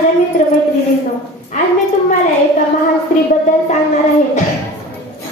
माझ्या मित्रमैत्रिणींनो, आज मी तुम्हाला एका महान स्त्रीबद्दल सांगणार आहे,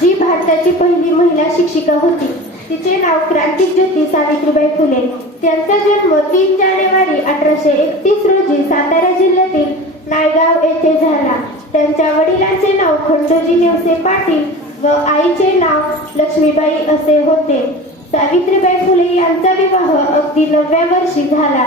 जी भारताची पहिली महिला शिक्षिका होती. तिचे नाव क्रांतिज्योती सावित्रीबाई फुले. त्यांचा जन्म 3 जानेवारी 1831 रोजी सातारा जिल्ह्यातील नायगाव येथे झाला. त्यांच्या वडिलांचे नाव खंडोजी नेवसे पाटील व आईचे नाव लक्ष्मीबाई असे होते. सावित्रीबाई फुले यांचा विवाह अगदी 9व्या वर्षी झाला.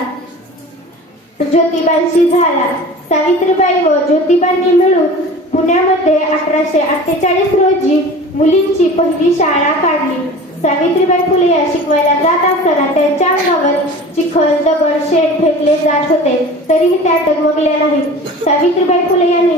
ज्योतिबांशी झाला. सावित्रीबाई व ज्योतिबांनी मिळून पुण्यामध्ये 1848 रोजी मुलींची पहिली शाळा काढली. सावित्रीबाई फुले या शिकवायला जात असताना त्यांच्या अंगावर चिखल, दगड, शेण फेकले जात होते, तरीही त्या डगमगल्या नाहीत. सावित्रीबाई फुले यांनी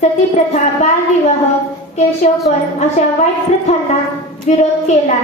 सतीप्रथा, बालविवाह, केशवपण अशा वाईट प्रथांना विरोध केला.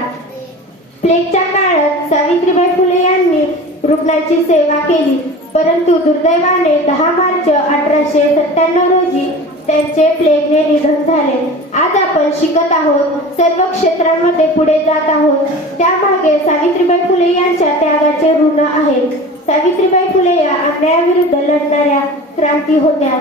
प्लेगच्या काळात सावित्रीबाई फुले यांनी रुग्णांची सेवा केली, परंतु दुर्दैवाने 10 मार्च 1897 रोजी त्यांचे प्लेगने निधन झाले. आज आपण शिकत आहोत, सर्व क्षेत्रांमध्ये पुढे जात आहोत. त्यामागे सावित्रीबाई फुले यांच्या त्यागाचे ऋण आहे. सावित्रीबाई फुले या अन्यायाविरुद्ध लढणाऱ्या क्रांती होत्या.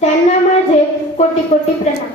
त्यांना माझे कोटी कोटी प्रणाम.